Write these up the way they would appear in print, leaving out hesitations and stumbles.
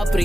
बाप रे।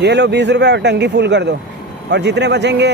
ये लो 20 रुपए और टंकी फुल कर दो, और जितने बचेंगे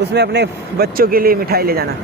उसमें अपने बच्चों के लिए मिठाई ले जाना।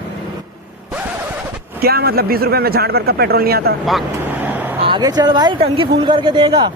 क्या मतलब 20 रुपए में झाड़ भर का पेट्रोल नहीं आता? आगे चल भाई, टंकी फुल करके देगा।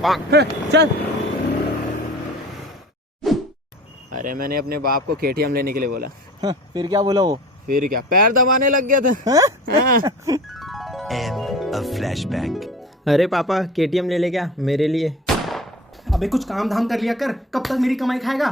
चल। अरे मैंने अपने बाप को केटीएम लेने के लिए बोला। फिर क्या बोला वो? फिर क्या, पैर दबाने लग गया था। End of flashback. अरे पापा केटीएम ले ले क्या मेरे लिए? अबे कुछ काम धाम कर लिया कर, कब तक मेरी कमाई खाएगा?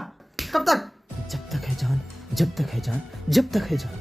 कब तक? जब तक है जान, जब तक है जान, जब तक है जान।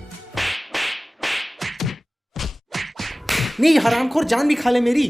नहीं, हरामखोर जान भी खा ले मेरी।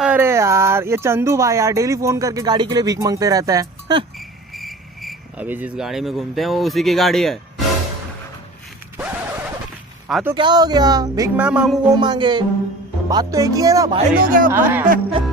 अरे यार ये चंदू भाई यार डेली फोन करके गाड़ी के लिए भीख मांगते रहता है। अभी जिस गाड़ी में घूमते हैं वो उसी की गाड़ी है। हाँ तो क्या हो गया, भीख मैं मांगू वो मांगे, बात तो एक ही है ना भाई लोग हैं।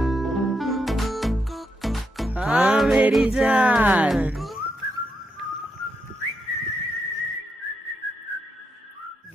हाँ मेरी जान।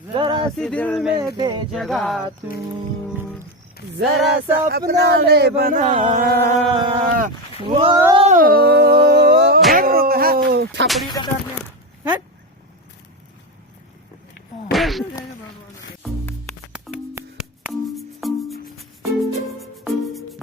जरा सी दिल में दे जगह तू, जरा सा अपना ले बना। वो छपड़ी का डर है।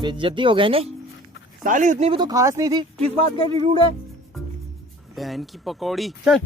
बेइज्जती हो गए ने। साली उतनी भी तो खास नहीं थी, किस बात का एटीट्यूड है? बहन की पकौड़ी। चल।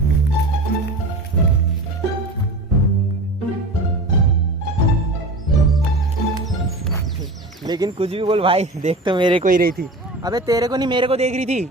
लेकिन कुछ भी बोल भाई, देख तो मेरे को ही रही थी। अबे तेरे को नहीं, मेरे को देख रही थी।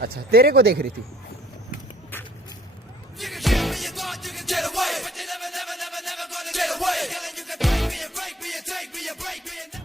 अच्छा तेरे को देख रही थी।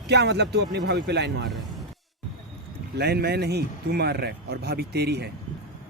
क्या मतलब तू अपनी भाभी पे लाइन मार रहा है? लाइन मैं नहीं तू मार रहा है, और भाभी तेरी है।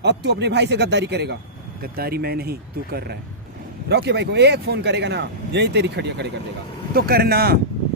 अब तू अपने भाई से गद्दारी करेगा? गद्दारी मैं नहीं तू कर रहा है। रॉकी भाई को एक फोन करेगा ना, यही तेरी खड़िया खड़ी कर देगा। तो करना,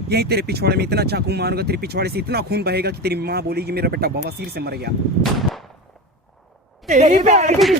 यही तेरे पिछवाड़े में इतना चाकू मारूंगा, तेरे पिछवाड़े से इतना खून बहेगा कि तेरी माँ बोलेगी मेरा बेटा बवासीर से मर गया। तेरी बहन की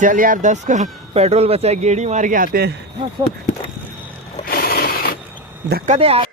चल यार 10 का पेट्रोल बचा है, गेड़ी मार के आते हैं। धक्का दे यार।